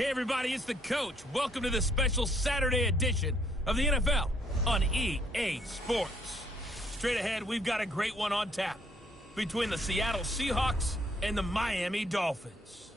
Hey everybody, it's the coach. Welcome to the special Saturday edition of the NFL on EA Sports. Straight ahead, we've got a great one on tap between the Seattle Seahawks and the Miami Dolphins.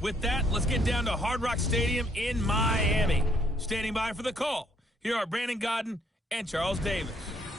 With that, let's get down to Hard Rock Stadium in Miami. Standing by for the call, here are Brandon Godden and Charles Davis.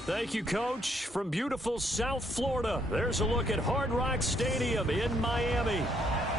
Thank you, Coach. From beautiful South Florida, there's a look at Hard Rock Stadium in Miami.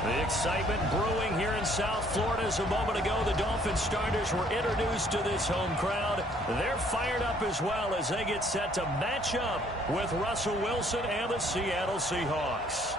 The excitement brewing here in South Florida as a moment ago the Dolphins starters were introduced to this home crowd. They're fired up as well as they get set to match up with Russell Wilson and the Seattle Seahawks.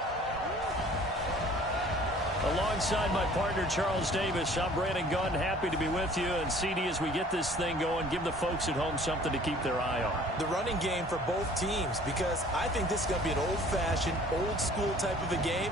Alongside my partner, Charles Davis, I'm Brandon Gunn. Happy to be with you. And CD, as we get this thing going, give the folks at home something to keep their eye on. The running game for both teams, because I think this is going to be an old-fashioned, old-school type of a game.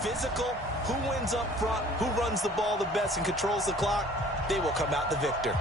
Physical, who wins up front, who runs the ball the best and controls the clock, they will come out the victor.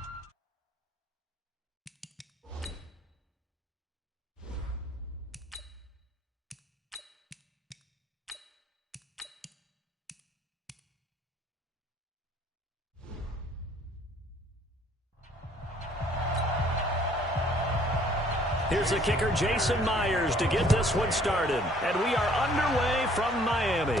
Here's the kicker, Jason Myers, to get this one started. And we are underway from Miami.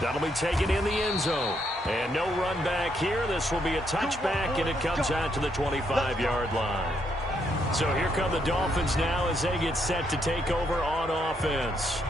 That'll be taken in the end zone. And no run back here. This will be a touchback, and it comes out to the 25-yard line. So here come the Dolphins now as they get set to take over on offense.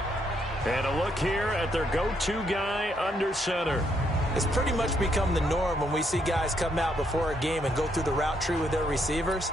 And a look here at their go-to guy under center. It's pretty much become the norm when we see guys come out before a game and go through the route tree with their receivers.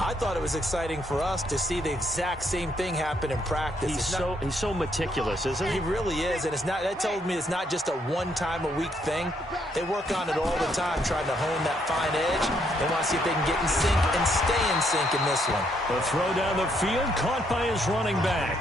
I thought it was exciting for us to see the exact same thing happen in practice. He's so meticulous, isn't he? He really is, and that told me it's not just a one-time-a-week thing. They work on it all the time, trying to hone that fine edge. They want to see if they can get in sync and stay in sync in this one. The throw down the field, caught by his running back.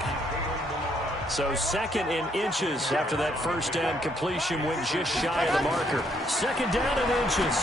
So second in inches after that first down completion went just shy of the marker. Second down in inches.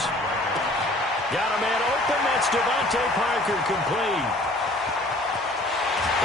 Got a man open. That's Devontae Parker complete.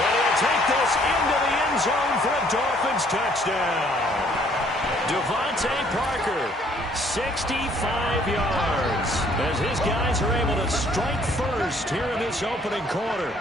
And he'll take this into the end zone for a Dolphins touchdown. Devontae Parker, 65 yards, as his guys are able to strike first here in this opening quarter.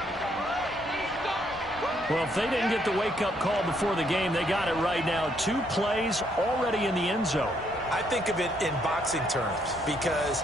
Well, if they didn't get the wake-up call before the game, they got it right now. 2 plays already in the end zone. I think of it in boxing terms because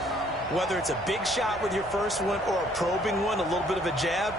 whether it's a big shot with your first one or a probing one, a little bit of a jab,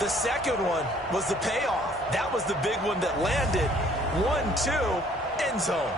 the second one was the payoff. That was the big one that landed. 1-2, end zone.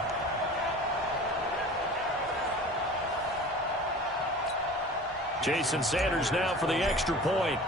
Jason Sanders now for the extra point.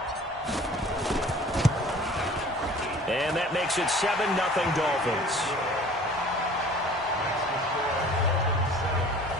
And that makes it 7-0 Dolphins.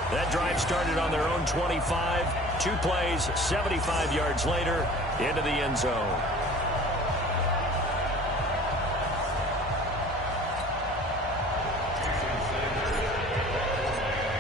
That drive started on their own 25. 2 plays, 75 yards later, into the end zone.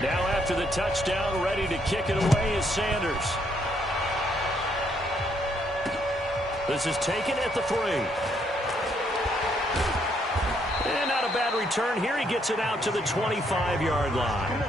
Now after the touchdown, ready to kick it away is Sanders. This is taken at the 3. And not a bad return here. He gets it out to the 25-yard line.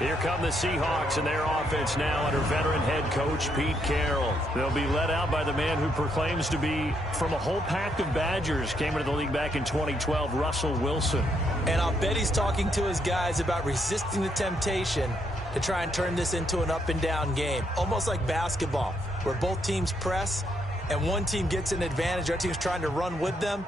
Here come the Seahawks and their offense now under veteran head coach Pete Carroll. They'll be led out by the man who proclaims to be from a whole pack of Badgers. Came into the league back in 2012, Russell Wilson. And I'll bet he's talking to his guys about resisting the temptation to try and turn this into an up-and-down game. Almost like basketball, where both teams press and one team gets an advantage. Our team's trying to run with them,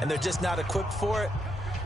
and they're just not equipped for it.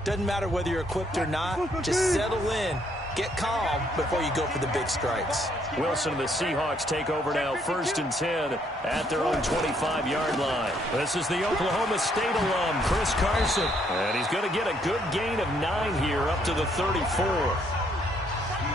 Doesn't matter whether you're equipped or not. Just settle in. Get calm before you go for the big strikes. Wilson and the Seahawks take over now, 1st and 10 at their own 25-yard line. This is the Oklahoma State alum, Chris Carson. And he's going to get a good gain of 9 here up to the 34.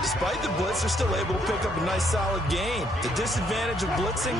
Despite the blitz, they're still able to pick up a nice solid gain. The disadvantage of blitzing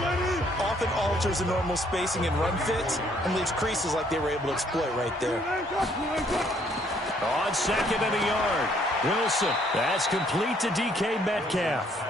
often alters the normal spacing and run fits and leaves creases like they were able to exploit right there. On 2nd and a yard. Wilson, that's complete to DK Metcalf.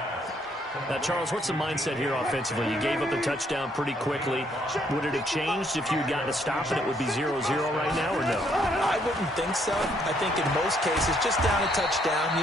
Now, Charles, what's the mindset here offensively? You gave up a touchdown pretty quickly. Would it have changed if you had gotten a stop and it would be 0-0 right now, or no? I wouldn't think so. I think in most cases, just down a touchdown,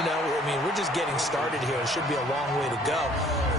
we're just getting started here. It should be a long way to go.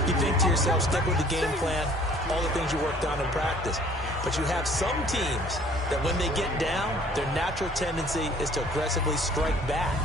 You think to yourself, stick with the game plan, all the things you worked on in practice. But you have some teams that when they get down, their natural tendency is to aggressively strike back.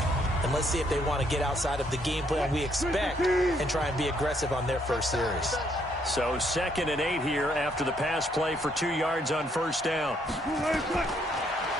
And let's see if they want to get outside of the game plan we expect and try and be aggressive on their first series. So 2nd and 8 here after the pass play for 2 yards on first down.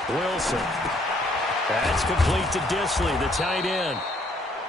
Wilson. That's complete to Disley, the tight end.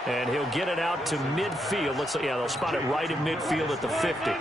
And he'll get it out to midfield. They'll spot it right in midfield at the 50.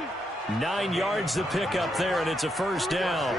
9 yards to pick up there, and it's a first down.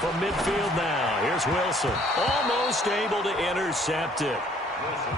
From midfield now, here's Wilson. Almost able to intercept it.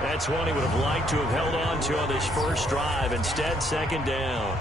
That's one he would have liked to have held on to on this first drive. Instead, 2nd down.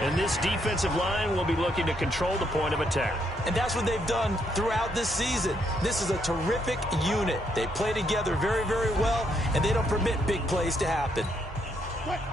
And this defensive line will be looking to control the point of attack. And that's what they've done throughout this season. This is a terrific unit. They play together very, very well, and they don't permit big plays to happen.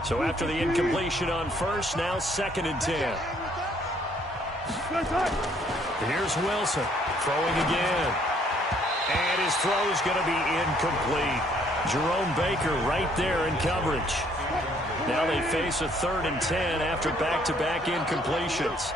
So after the incompletion on first, now 2nd and 10. Here's Wilson throwing again. And his throw is going to be incomplete. Jerome Baker right there in coverage. Now they face a 3rd and 10 after back-to-back incompletions.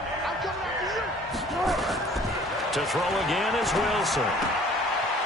To throw again is Wilson.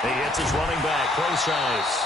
He hits his running back, precise.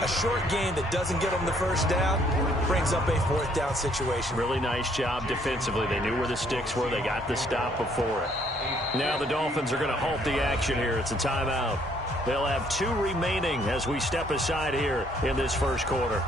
A short game that doesn't get them the first down brings up a 4th down situation. Really nice job defensively. They knew where the sticks were. They got the stop before it. Now the Dolphins are going to halt the action here. It's a timeout. They'll have 2 remaining as we step aside here in this first quarter.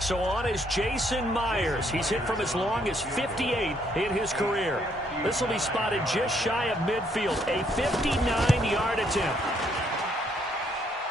So on is Jason Myers. He's hit from as long as 58 in his career. This will be spotted just shy of midfield. A 59-yard attempt.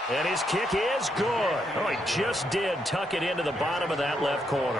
And his kick is good. Oh, he just did tuck it into the bottom of that left corner.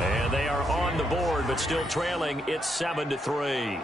And they are on the board, but still trailing. It's 7-3.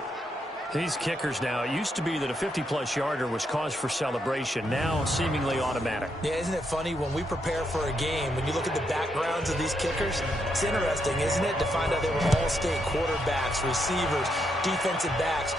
These kickers now, it used to be that a 50-plus yarder was cause for celebration. Now seemingly automatic. Yeah, isn't it funny when we prepare for a game, when you look at the backgrounds of these kickers, it's interesting, isn't it, to find out they were all-state quarterbacks, receivers, defensive backs,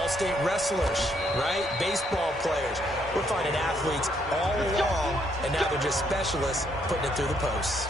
all-state wrestlers, right? Baseball players. We're finding athletes all along, and now they're just specialists putting it through the posts.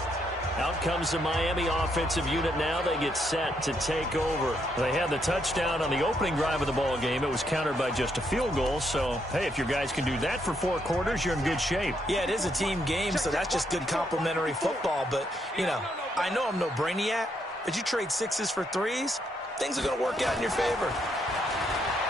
Out comes the Miami offensive unit now. They get set to take over. They had the touchdown on the opening drive of the ball game. It was countered by just a field goal. So, hey, if your guys can do that for 4 quarters, you're in good shape. Yeah, it is a team game, so that's just good complimentary football. But, I know I'm no brainiac, but you trade 6s for 3s, things are going to work out in your favor.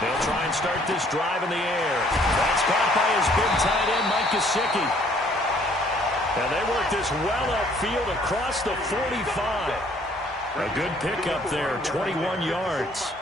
They'll try and start this drive in the air. That's caught by his big tight end, Mike Gesicki. And they work this well upfield across the 45. A good pickup there, 21 yards.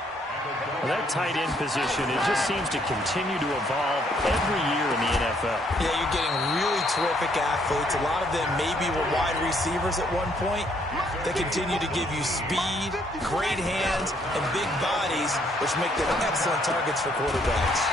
Well, that tight end position, it just seems to continue to evolve every year in the NFL. Yeah, you're getting really terrific athletes. A lot of them maybe were wide receivers at one point. They continue to give you speed, great hands, and big bodies, which make them excellent targets for quarterbacks.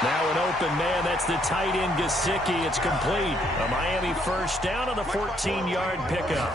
Now an open man. That's the tight end, Gesicki. It's complete. A Miami first down on the 14-yard pickup.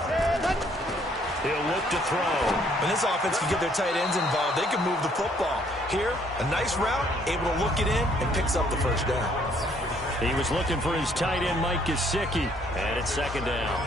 He'll look to throw. When this offense can get their tight ends involved, they can move the football. Here, a nice route, able to look it in, and picks up the first down. He was looking for his tight end, Mike Gesicki, and it's 2nd down.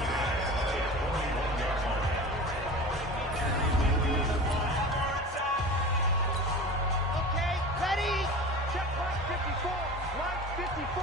Okay, ready. Checkpoint 54. Line 54.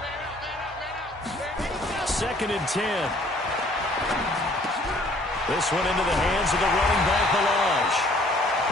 Man out. 2nd and 10. This one into the hands of the running back, Balaj.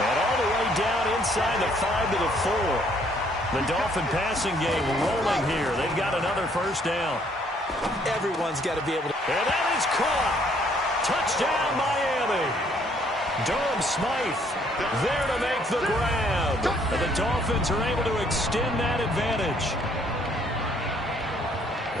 And all the way down inside the 5 to the 4. The Dolphin passing game rolling here. They've got another first down. Everyone's got to be able to. And that is caught. Touchdown, Miami. Durham Smythe there to make the grab. And the Dolphins are able to extend that advantage.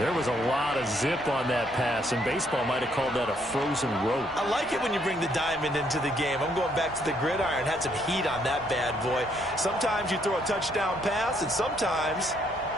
There was a lot of zip on that pass, and baseball might have called that a frozen rope. I like it when you bring the diamond into the game. I'm going back to the gridiron. Had some heat on that bad boy. Sometimes you throw a touchdown pass, and sometimes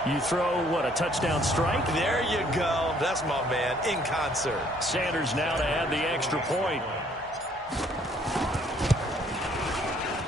you throw, what, a touchdown strike? There you go. That's my man, in concert. Sanders now to add the extra point.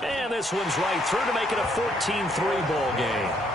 And this one's right through to make it a 14-3 ball game.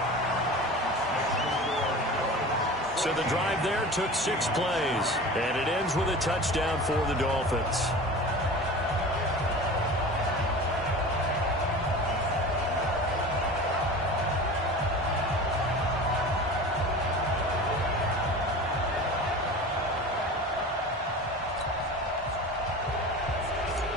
So the drive there took 6 plays, and it ends with a touchdown for the Dolphins.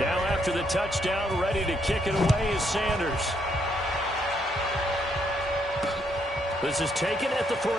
Now after the touchdown, ready to kick it away is Sanders. This is taken at the 3.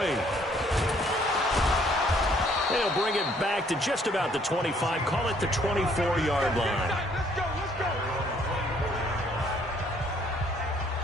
They'll bring it back to just about the 25. Call it the 24-yard line.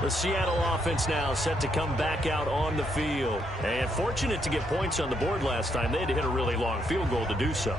The Seattle offense now set to come back out on the field. And fortunate to get points on the board last time. They had to hit a really long field goal to do so.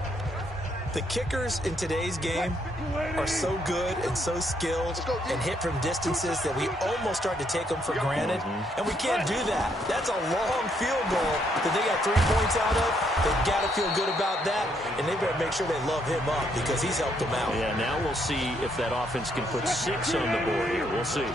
The kickers in today's game are so good and so skilled and hit from distances that we almost start to take them for granted. And we can't do that. That's a long field goal that they got 3 points out of. They've got to feel good about that, and they better make sure they love him up because he's helped them out. Yeah, now we'll see if that offense can put 6 on the board here. We'll see.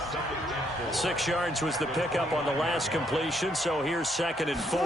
6 yards was the pickup on the last completion, so here's 2nd and 4.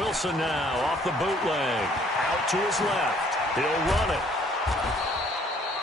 Wilson now off the bootleg. Out to his left. He'll run it.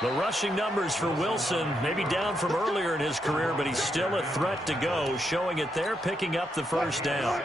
The rushing numbers for Wilson maybe down from earlier in his career, but he's still a threat to go, showing it there, picking up the first down.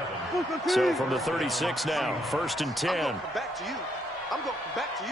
So from the 36 now, 1st and 10. I'm going back to you. I'm going back to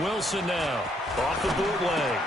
you. Wilson now off the bootleg.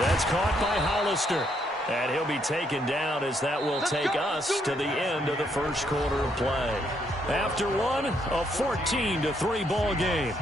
That's caught by Hollister. And he'll be taken down as that will take us to the end of the first quarter of play. After one, a 14-3 ball game.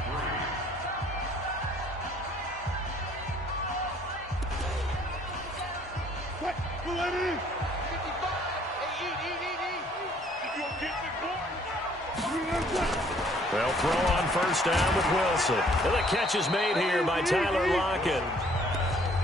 They'll throw on 1st down with Wilson. And the catch is made here by Tyler Lockett.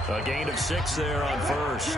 A gain of 6 there on 1st.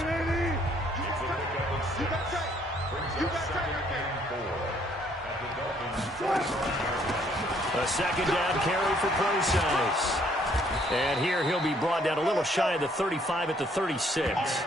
A 2nd down carry for Procise. And here he'll be brought down a little shy of the 35 at the 36.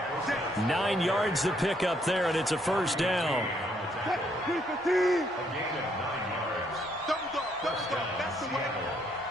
9 yards to pick up there, and it's a 1st down.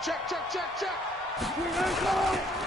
Check, check, check, check.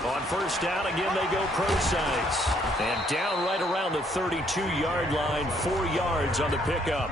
On 1st down, again, they go Procise. And down right around the 32-yard line, 4 yards on the pickup.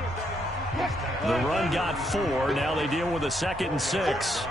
The run got 4. Now they deal with a 2nd and 6.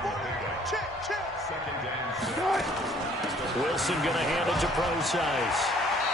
Wilson going to hand it to Procise.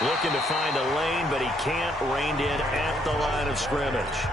Looking to find a lane, but he can't. Reined in at the line of scrimmage.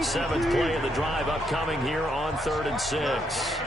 7th play of the drive upcoming here on 3rd and 6.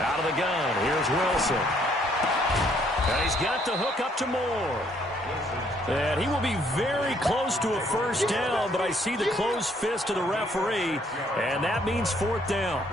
Out of the gun, here's Wilson. And he's got the hook up to Moore. And he will be very close to a 1st down, but I see the closed fist of the referee, and that means 4th down.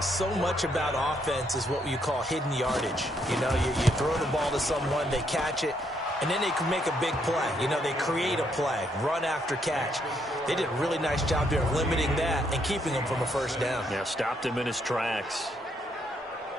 So much about offense is what you call hidden yardage. You know, you throw the ball to someone, they catch it, and then they can make a big play. You know, they create a play, run after catch. They did a really nice job there limiting that and keeping him from a 1st down. Yeah, stopped him in his tracks.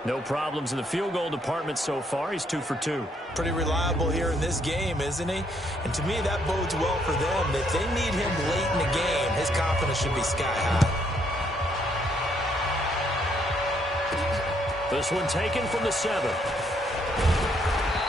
No problems in the field goal department so far. He's 2 for 2. Pretty reliable here in this game, isn't he? And to me, that bodes well for them. If they need him late in the game, his confidence should be sky high. This one taken from the 7.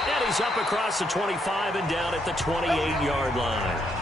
And he's up across the 25 and down at the 28-yard line.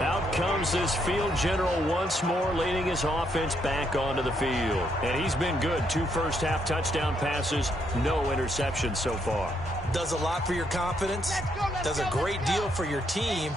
Out comes this field general once more, leading his offense back onto the field. And he's been good. 2 first-half touchdown passes, no interceptions so far. Does a lot for your confidence, does a great deal for your team,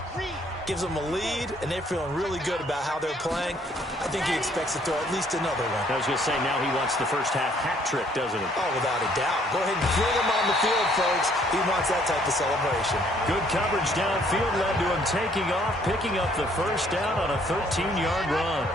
gives them a lead, and they're feeling really good about how they're playing. I think he expects to throw at least another one. I was going to say, now he wants the first half hat trick, doesn't he? Oh, without a doubt. Go ahead and fling him on the field, folks. He wants that type of celebration. Good coverage downfield led to him taking off, picking up the first down on a 13-yard run.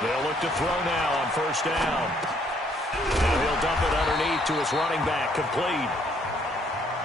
They'll look to throw now on first down. Now he'll dump it underneath to his running back, complete.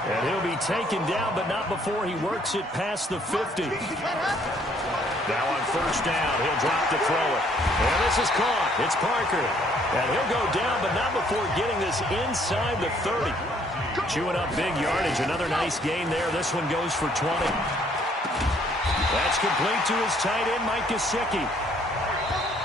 And he'll be taken down, but not before he works it past the 50. Now on first down, he'll drop to throw it. And this is caught. It's Parker. And he'll go down, but not before getting this inside the 30. Chewing up big yardage. Another nice gain there. This one goes for 20. That's complete to his tight end, Mike Gesicki.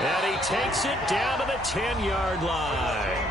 And he takes it down to the 10-yard line.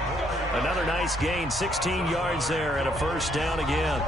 Another nice gain, 16 yards there, and a first down again.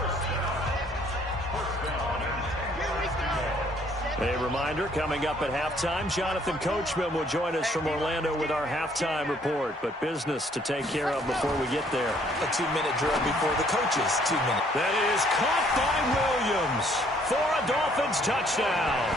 A reminder, coming up at halftime, Jonathan Coachman will join us from Orlando with our halftime report. But business to take care of before we get there. A 2-minute drill before the coaches. 2 minutes. That is caught by Williams for a Dolphins touchdown.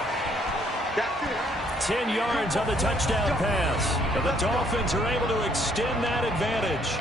10 yards on the touchdown pass. And the Dolphins are able to extend that advantage.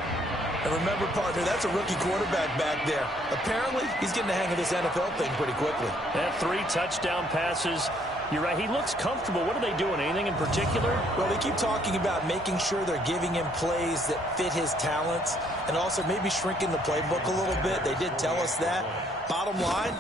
And remember, partner, that's a rookie quarterback back there. Apparently, he's getting the hang of this NFL thing pretty quickly. That 3 touchdown passes. You're right. He looks comfortable. What are they doing? Anything in particular? Well, they keep talking about making sure they're giving him plays that fit his talents and also maybe shrinking the playbook a little bit. They did tell us that. Bottom line,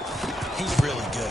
he's really good.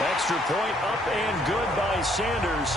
Extra point up and good by Sanders.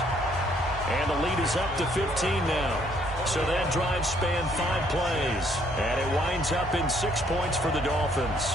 And the lead is up to 15 now. So that drive spanned 5 plays. And it winds up in 6 points for the Dolphins.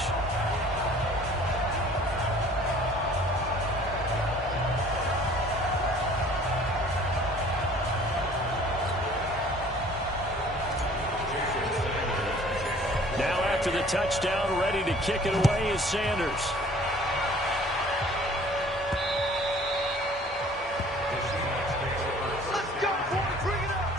Now after the touchdown, ready to kick it away is Sanders.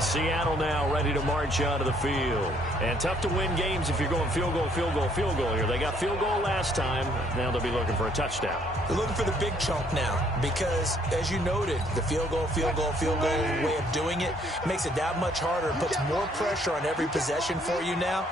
Seattle now ready to march onto the field. And tough to win games if you're going field goal, field goal, field goal here. They got field goal last time. Now they'll be looking for a touchdown. They're looking for the big chunk now because, as you noted, the field goal way of doing it makes it that much harder and puts more pressure on every possession for you now.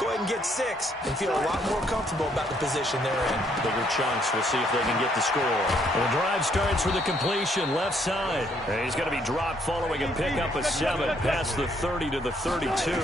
Go ahead and get 6 and feel a lot more comfortable about the position they're in. Bigger chunks. We'll see if they can get the score. The drive starts with a completion left side. And he's going to be dropped following a pickup of 7 past the 30 to the 32. Throwing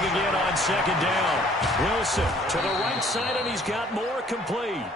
again on second down. Wilson to the right side, and he's got more, complete.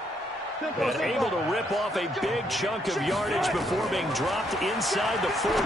And able to rip off a big chunk of yardage before being dropped inside the 40.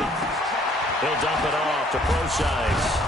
He'll dump it off to Procise.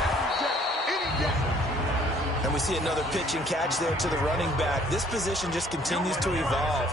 And we see another pitch and catch there to the running back. This position just continues to evolve.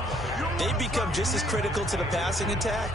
They become just as critical to the passing attack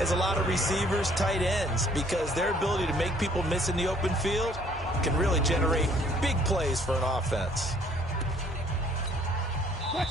as a lot of receivers, tight ends, because their ability to make people miss in the open field can really generate big plays for an offense.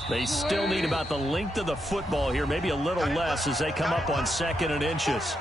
They still need about the length of the football here, maybe a little less as they come up on 2nd and inches.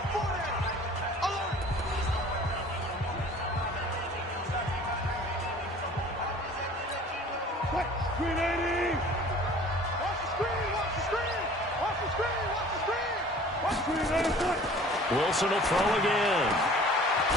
Wilson will throw again.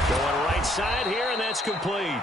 Going right side here, and that's complete.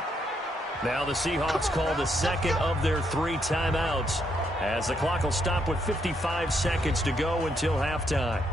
Now the Seahawks call the second of their 3 timeouts as the clock will stop with 55 seconds to go until halftime.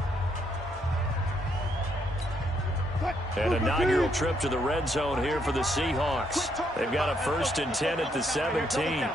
An inaugural trip to the red zone here for the Seahawks. They've got a 1st and 10 at the 17.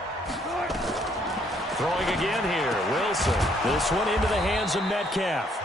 Throwing again here, Wilson. This one into the hands of Metcalf.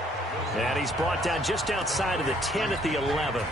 And he's brought down just outside of the 10 at the 11.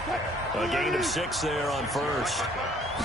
A gain of 6 there on first.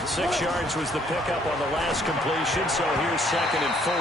6 yards was the pickup on the last completion, so here's 2nd and 4.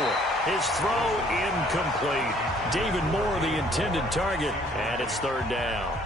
His throw incomplete. David Moore, the intended target, and it's 3rd down.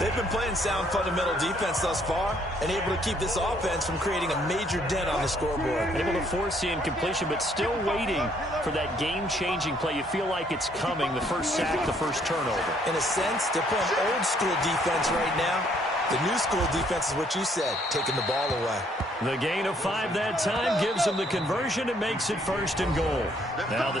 They've been playing sound fundamental defense thus far and able to keep this offense from creating a major dent on the scoreboard. Able to force the incompletion, but still waiting for that game-changing play. You feel like it's coming, the first sack, the first turnover. In a sense, they're playing old-school defense right now. The new school defense is what you said, taking the ball away. The gain of 5 that time gives them the conversion and makes it 1st and goal. Now the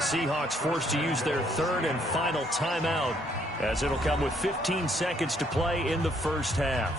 Seahawks forced to use their 3rd and final timeout, as it'll come with 15 seconds to play in the first half.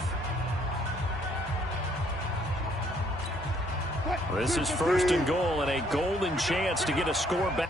This is 1st and goal and a golden chance to get a score back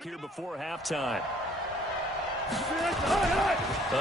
here before halftime.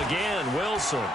Again, Wilson.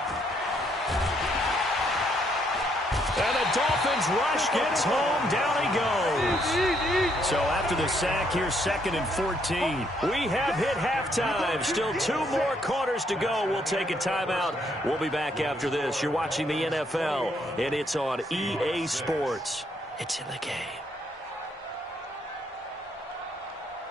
And the Dolphins rush gets home. Down he goes. So after the sack, here's 2nd and 14. We have hit halftime. Still 2 more quarters to go. We'll take a timeout. We'll be back after this. You're watching the NFL, and it's on EA Sports. It's in the game.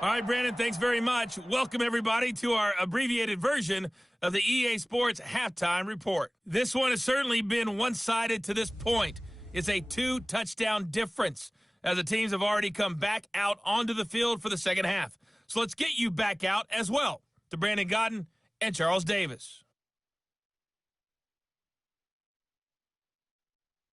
All right, Brandon, thanks very much. Welcome, everybody, to our abbreviated version of the EA Sports Halftime Report. This one has certainly been one-sided to this point. It's a 2-touchdown difference, as the teams have already come back out onto the field for the second half. So let's get you back out as well to Brandon Godden and Charles Davis.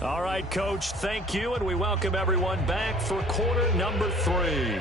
All right, Coach, thank you, and we welcome everyone back for quarter number 3.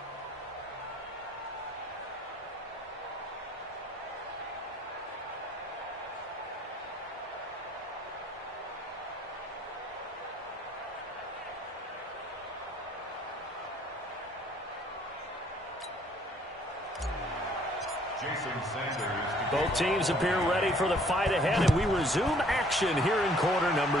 Both teams appear ready for the fight ahead, and we resume action here in quarter number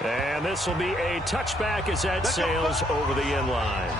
3. And this will be a touchback as that sails over the end line.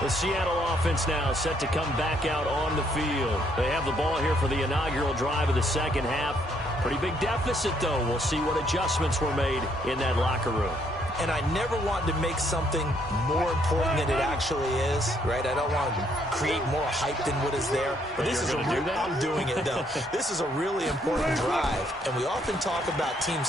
The Seattle offense now set to come back out on the field. They have the ball here for the inaugural drive of the second half. Pretty big deficit, though. We'll see what adjustments were made in that locker room. And I never want to make something more important than it actually is, right? I don't want to create more hype than what is there. But this is I'm doing it, though. This is a really important drive. And we often talk about teams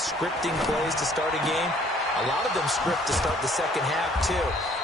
scripting plays to start a game. A lot of them script to start the second half, too.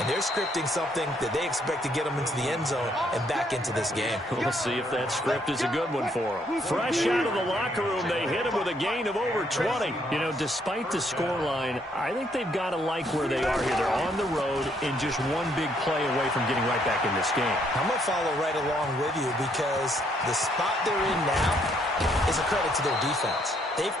And they're scripting something that they expect to get them into the end zone and back into this game. We'll see if that script is a good one for them. Fresh out of the locker room, they hit him with a gain of over 20. You know, despite the scoreline, I think they've got to like where they are here. They're on the road and just one big play away from getting right back in this game. I'm going to follow right along with you because the spot they're in now is a credit to their defense. They've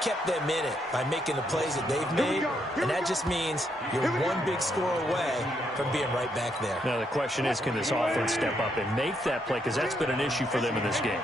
kept them in it by making the plays that they've made, and that just means you're one big score away from being right back there. Now, the question is, can this offense step up and make that play? Because that's been an issue for them in this game.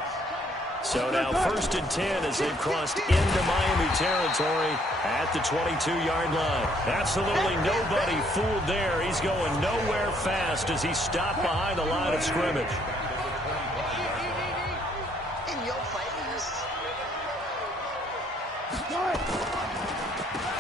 So now 1st and 10 as they've crossed into Miami territory at the 22-yard line. Absolutely nobody fooled there. He's going nowhere fast as he stopped behind the line of scrimmage.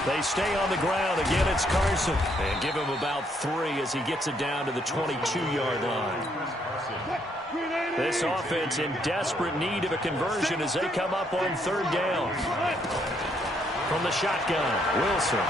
They stay on the ground. Again, it's Carson. And give him about 3 as he gets it down to the 22-yard line. This offense in desperate need of a conversion as they come up on 3rd down. From the shotgun, Wilson.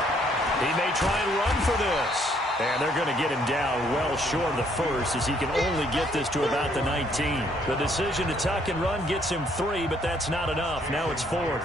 He may try and run for this. And they're going to get him down well short of the first as he can only get this to about the 19. The decision to tuck and run gets him 3, but that's not enough. Now it's 4th.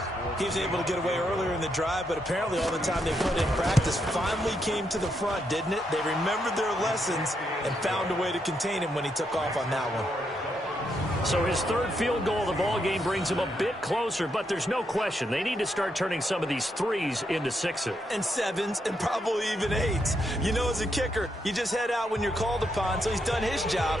He was able to get away earlier in the drive, but apparently all the time they put in practice finally came to the front, didn't it? They remembered their lessons and found a way to contain him when he took off on that one. So his third field goal of the ball game brings him a bit closer, but there's no question they need to start turning some of these threes into sixes. And sevens, and probably even eights. You know, as a kicker, you just head out when you're called upon, so he's done his job.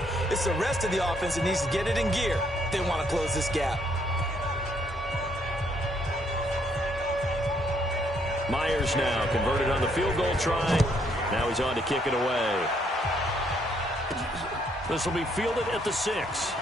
It's the rest of the offense that needs to get it in gear. They want to close this gap. Myers now converted on the field goal try. Now he's on to kick it away. This will be fielded at the 6.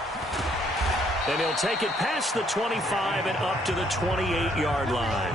And he'll take it past the 25 and up to the 28-yard line.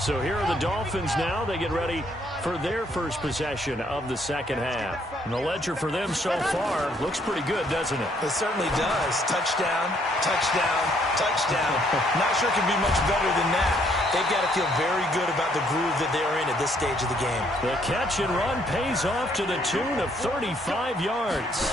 So here are the Dolphins now. They get ready for their first possession of the second half. And the ledger for them so far looks pretty good, doesn't it? It certainly does. Touchdown, touchdown, touchdown. Not sure it can be much better than that. They've got to feel very good about the groove that they're in at this stage of the game. The catch and run pays off to the tune of 35 yards.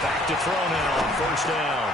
Back to throw now on first down.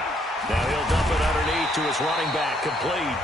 Now he'll dump it underneath to his running back, complete.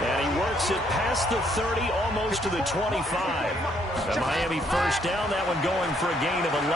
And he works it past the 30, almost to the 25. The Miami first down, that one going for a gain of 11.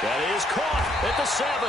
That is caught at the 7.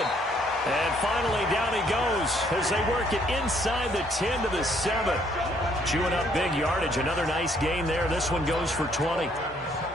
And finally, down he goes as they work it inside the 10 to the 7. Chewing up big yardage. Another nice gain there. This one goes for 20.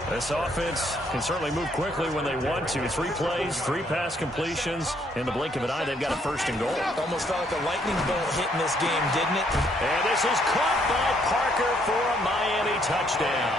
This offense can certainly move quickly when they want to. 3 plays, 3 pass completions. In the blink of an eye, they've got a first and goal. Almost felt like a lightning bolt hitting this game, didn't it? And this is caught by Parker for a Miami touchdown.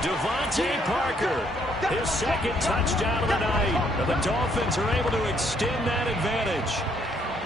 Devontae Parker, his second touchdown of the night. And the Dolphins are able to extend that advantage.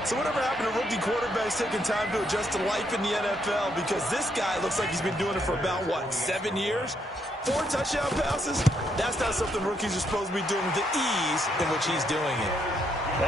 So whatever happened to rookie quarterbacks taking time to adjust to life in the NFL? Because this guy looks like he's been doing it for about, 7 years? 4 touchdown passes? That's not something rookies are supposed to be doing with the ease in which he's doing it.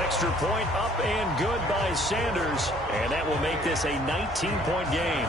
Extra point up and good by Sanders. And that will make this a 19-point game.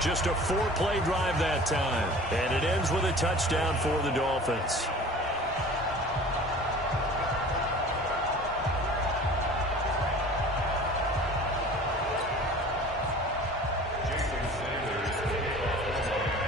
Just a 4-play drive that time. And it ends with a touchdown for the Dolphins.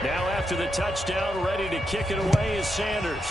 Now after the touchdown, ready to kick it away is Sanders.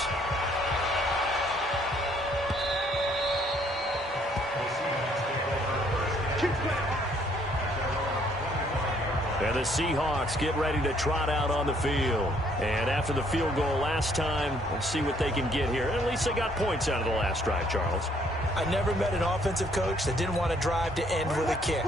And the Seahawks get ready to trot out on the field. And after the field goal last time, we'll see what they can get here. At least they got points out of the last drive, Charles. I never met an offensive coach that didn't want to drive to end with a kick.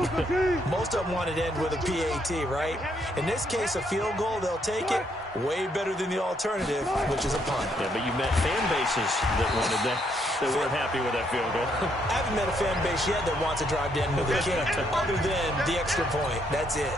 Most of them wanted to end with a PAT, right? In this case, a field goal, they'll take it. Way better than the alternative, which is a punt. Yeah, but you've met fan bases that wanted that, that weren't happy with that field goal. I haven't met a fan base yet that wants to drive to end with a kick, other than the extra point. That's it.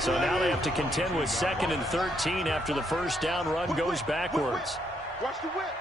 So now they have to contend with 2nd and 13 after the first down run goes backwards. Watch the whip.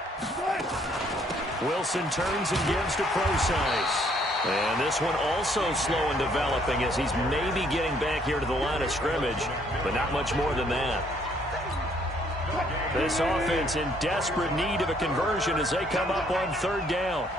Wilson turns and gives to Procise. And this one also slow in developing as he's maybe getting back here to the line of scrimmage, but not much more than that. This offense in desperate need of a conversion as they come up on 3rd down.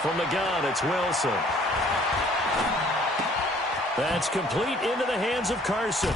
From the gun, it's Wilson. That's complete into the hands of Carson.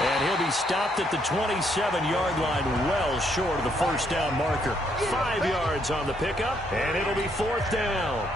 And he'll be stopped at the 27-yard line, well short of the first down marker. 5 yards on the pickup, and it'll be 4th down.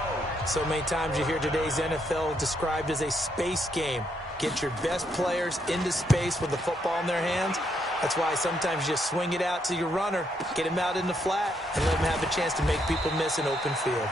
So many times you hear today's NFL described as a space game. Get your best players into space with the football in their hands. That's why sometimes you just swing it out to your runner, get him out in the flat, and let him have a chance to make people miss an open field.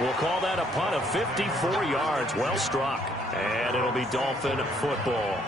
We'll call that a punt of 54 yards. Well struck. And it'll be Dolphin football.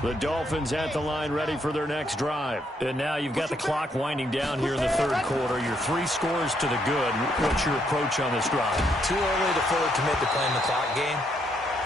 The Dolphins at the line ready for their next drive. And now you've got the clock winding down here in the 3rd quarter. Your 3 scores to the good. What's your approach on this drive? Too early to fully commit to playing the clock game.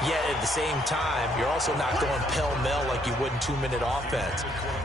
Yet at the same time, you're also not going pell-mell like you would in 2-minute offense.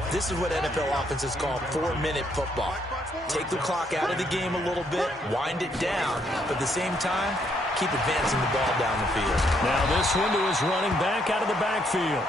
This is what NFL offenses call 4-minute football. Take the clock out of the game a little bit, wind it down, but at the same time, keep advancing the ball down the field. Now this one to his running back out of the backfield.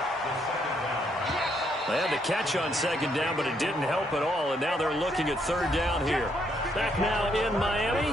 They had the catch on second down, but it didn't help at all, and now they're looking at third down here. Back now in Miami.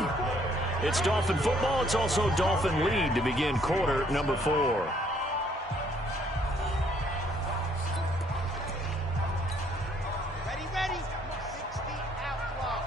It's Dolphin football. It's also Dolphin lead to begin quarter number 4. Ready. 60 out block.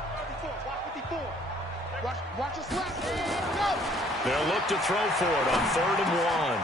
Watch us left. Go. They'll look to throw for it on 3rd and 1.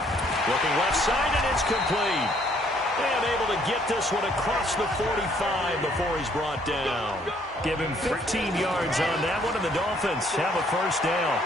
Looking left side, and it's complete. And able to get this one across the 45 before he's brought down. Give him 15 yards on that one, and the Dolphins have a first down.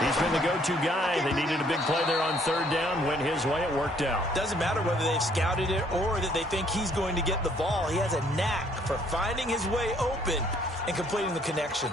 He's been the go-to guy. They needed a big play there on 3rd down. Went his way. It worked out. Doesn't matter whether they've scouted it or that they think he's going to get the ball. He has a knack for finding his way open and completing the connection.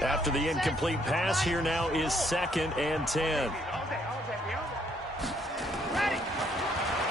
After the incomplete pass, here now is 2nd and 10.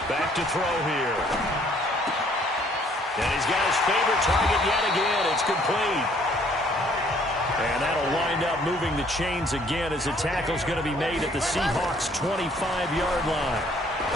Back to throw here. And he's got his favorite target yet again. It's complete. And that'll wind up moving the chains again as the tackle's going to be made at the Seahawks' 25-yard line.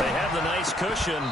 They have the nice cushion.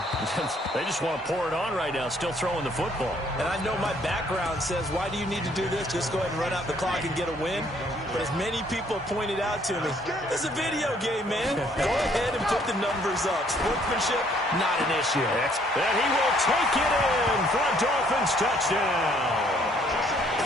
They just want to pour it on right now, still throwing the football. And I know my background says, why do you need to do this? Just go ahead and run out the clock and get a win. But as many people pointed out to me, it's a video game, man. Go ahead and put the numbers up. Sportsmanship, not an issue. And he will take it in for a Dolphins touchdown.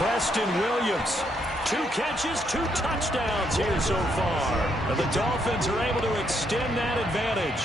Preston Williams. 2 catches, 2 touchdowns here so far. And the Dolphins are able to extend that advantage.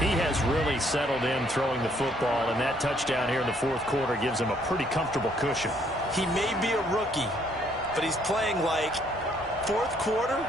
He has really settled in throwing the football, and that touchdown here in the 4th quarter gives him a pretty comfortable cushion. He may be a rookie, but he's playing like 4th quarter,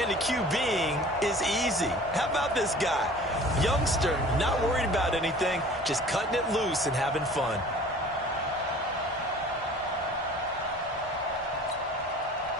and the QBing is easy. How about this guy? Youngster, not worried about anything, just cutting it loose and having fun.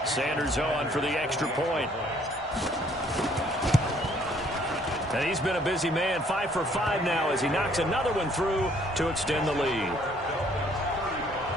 Sanders on for the extra point. And he's been a busy man, 5 for 5 now as he knocks another one through to extend the lead.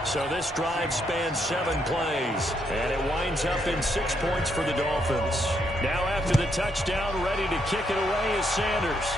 So this drive spans 7 plays, and it winds up in 6 points for the Dolphins. Now after the touchdown, ready to kick it away is Sanders.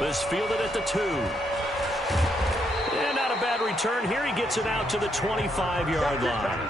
This fielded at the 2. And not a bad return here. He gets it out to the 25-yard line.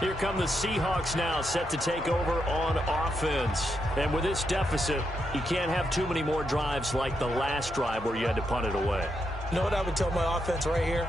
Here come the Seahawks now, set to take over on offense. And with this deficit, you can't have too many more drives like the last drive where you had to punt it away. You know what I would tell my offense right here?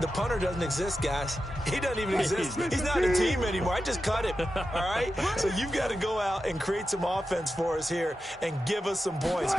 The punter doesn't exist, guys. He doesn't even exist. He's not a team anymore. I just cut him, all right? So you've got to go out and create some offense for us here and give us some points.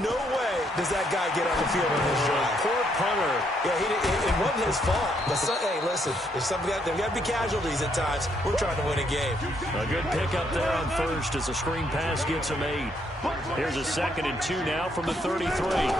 No way does that guy get on the field on this drive. Poor punter. Yeah, it wasn't his fault. But, hey, listen, there got to be casualties at times. We're trying to win a game. A good pickup there on first as a screen pass gets him 8. Here's a 2nd and 2 now from the 33.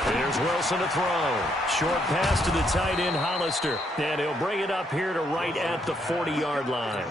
Here's Wilson to throw. Short pass to the tight end, Hollister. And he'll bring it up here to right at the 40-yard line.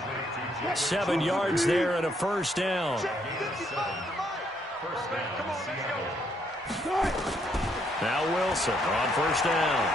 7 yards there and a first down. Now Wilson on first down.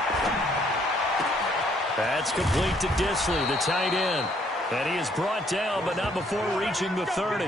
That's complete to Disley, the tight end. And he is brought down, but not before reaching the 30.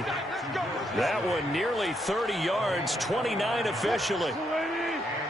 That one nearly 30 yards, 29 officially.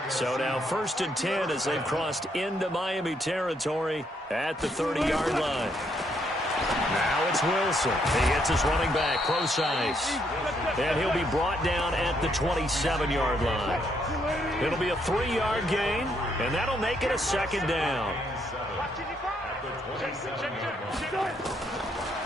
So now 1st and 10 as they've crossed into Miami territory at the 30-yard line. Now it's Wilson. He hits his running back, pro size. And he'll be brought down at the 27-yard line. It'll be a 3-yard gain, and that'll make it a 2nd down.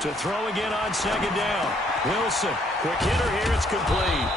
To throw again on 2nd down. Wilson, quick hitter here, it's complete.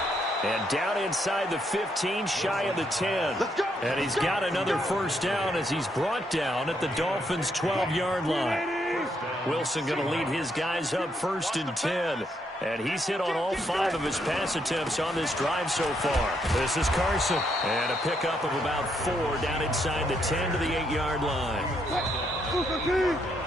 And down inside the 15, shy of the 10. And he's got another first down as he's brought down at the Dolphins' 12-yard line. Wilson going to lead his guys up 1st and 10. And he's hit on all 5 of his pass attempts on this drive so far. This is Carson. And a pickup of about 4 down inside the 10 to the 8-yard line.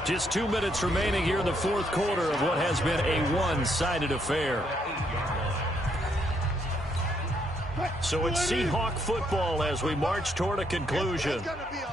Just 2 minutes remaining here in the 4th quarter of what has been a one-sided affair. So it's Seahawk football as we march toward a conclusion.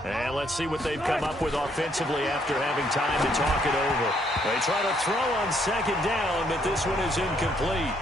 And let's see what they've come up with offensively after having time to talk it over. They try to throw on second down, but this one is incomplete.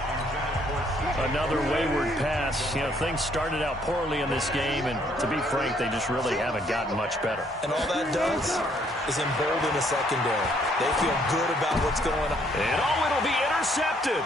Another wayward pass. You know, things started out poorly in this game, and to be frank, they just really haven't gotten much better. And all that does is embolden the secondary. They feel good about what's going on. And it'll be intercepted.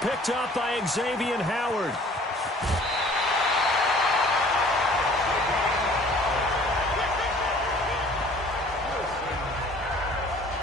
Picked up by Xavier Howard.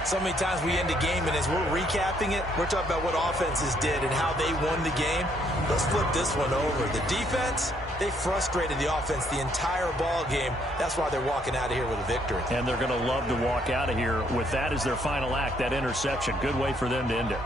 So many times we end a game, and as we're recapping it, we're talking about what offenses did and how they won the game. Let's flip this one over. The defense, they frustrated the offense the entire ball game. That's why they're walking out of here with a victory. And they're going to love to walk out of here with that as their final act, that interception. Good way for them to end it.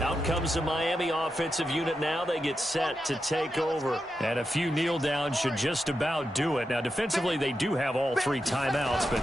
Out comes the Miami offensive unit now. They get set to take over. And a few kneel downs should just about do it. Now, defensively, they do have all three timeouts, but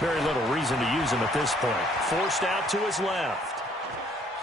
very little reason to use them at this point. Forced out to his left.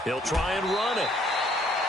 He'll try and run it.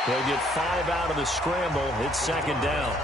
He'll get 5 out of the scramble. It's second down.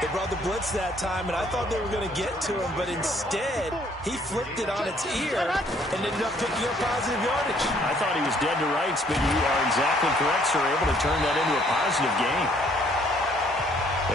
They brought the blitz that time, and I thought they were going to get to him, but instead, he flipped it on its ear and ended up picking up positive yardage. I thought he was dead to rights, but you are exactly correct, sir. Able to turn that into a positive gain.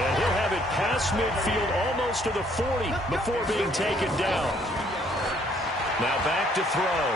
And he'll have it past midfield almost to the 40 before being taken down. Now back to throw.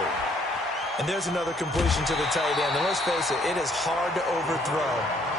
And there's another completion to the tight end. And let's face it, it is hard to overthrow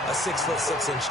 a 6'6"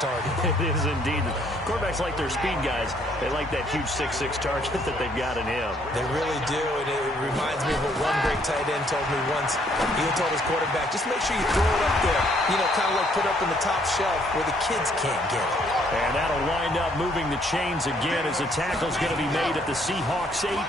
target. It is indeed. Quarterbacks like their speed guys. They like that huge 6'6" target that they've got in him. They really do, and it reminds me of what one great tight end told me once. He told his quarterback, just make sure you throw it up there. You know, kind of like put up in the top shelf where the kids can't get it. And that'll wind up moving the chains again as the tackle's going to be made at the Seahawks 18.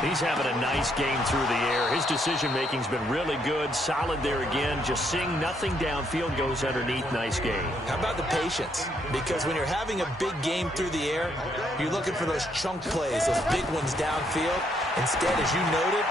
He's having a nice game through the air. His decision-making's been really good. Solid there again. Just seeing nothing downfield, goes underneath. Nice game. How about the patience? Because when you're having a big game through the air, you're looking for those chunk plays, those big ones downfield. Instead, as you noted,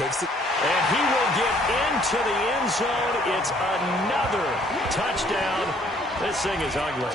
takes it. And he will get into the end zone. It's another touchdown. This thing is ugly.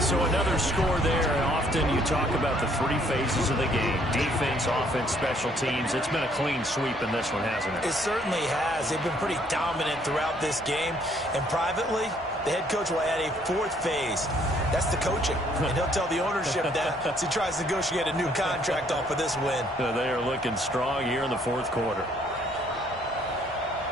So another score there. Often you talk about the three phases of the game. Defense, offense, special teams. It's been a clean sweep in this one, hasn't it? It certainly has. They've been pretty dominant throughout this game. And privately, the head coach will add a fourth phase. That's the coaching. And he'll tell the ownership that as he tries to negotiate a new contract off of this win. They are looking strong here in the fourth quarter.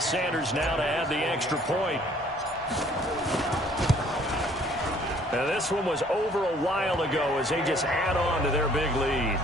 Sanders now to add the extra point. Now this one was over a while ago as they just add on to their big lead.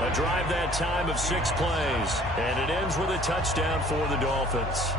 A drive that time of 6 plays, and it ends with a touchdown for the Dolphins.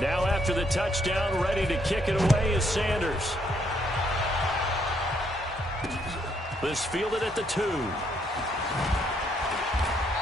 Now after the touchdown, ready to kick it away is Sanders. This fielded at the 2.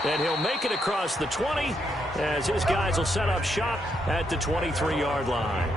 And he'll make it across the 20 as his guys will set up shop at the 23-yard line.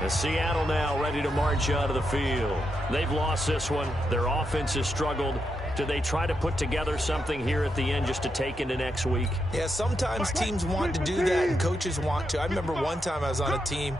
The Seattle now ready to march out of the field. They've lost this one. Their offense has struggled. Do they try to put together something here at the end just to take into next week? Yeah, sometimes teams want to do that and coaches want to. I remember one time I was on a team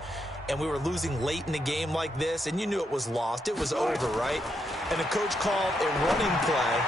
and we were losing late in the game like this, and you knew it was lost. It was over, right? And the coach called a running play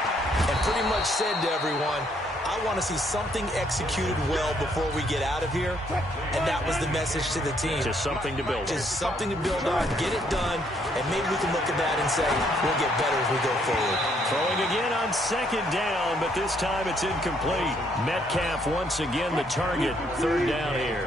and pretty much said to everyone, I want to see something executed well before we get out of here. And that was the message to the team. Just something to build on. Just something to build on, get it done, and maybe we can look at that and say, we'll get better as we go forward. Throwing again on second down, but this time it's incomplete. Metcalf once again the target. Third down here.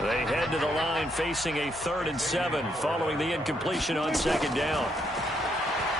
They head to the line facing a 3rd and 7 following the incompletion on second down.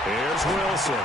Here's Wilson.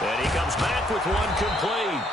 And he comes back with one complete.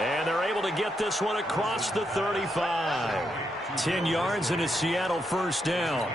And they're able to get this one across the 35. 10 yards and a Seattle first down.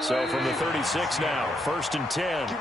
So from the 36 now, 1st and 10.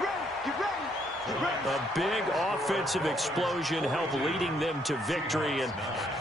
A big offensive explosion helped leading them to victory. And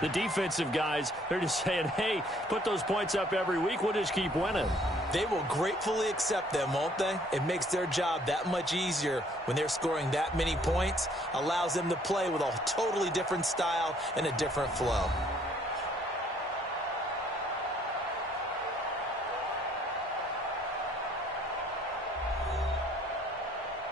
the defensive guys, they're just saying, hey, put those points up every week. We'll just keep winning. They will gratefully accept them, won't they? It makes their job that much easier when they're scoring that many points. Allows them to play with a totally different style and a different flow.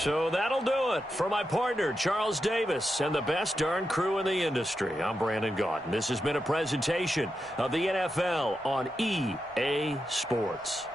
So that'll do it for my partner, Charles Davis, and the best darn crew in the industry. I'm Brandon Gaudin. This has been a presentation of the NFL on EA Sports.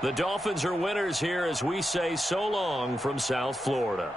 The Dolphins are winners here as we say so long from South Florida.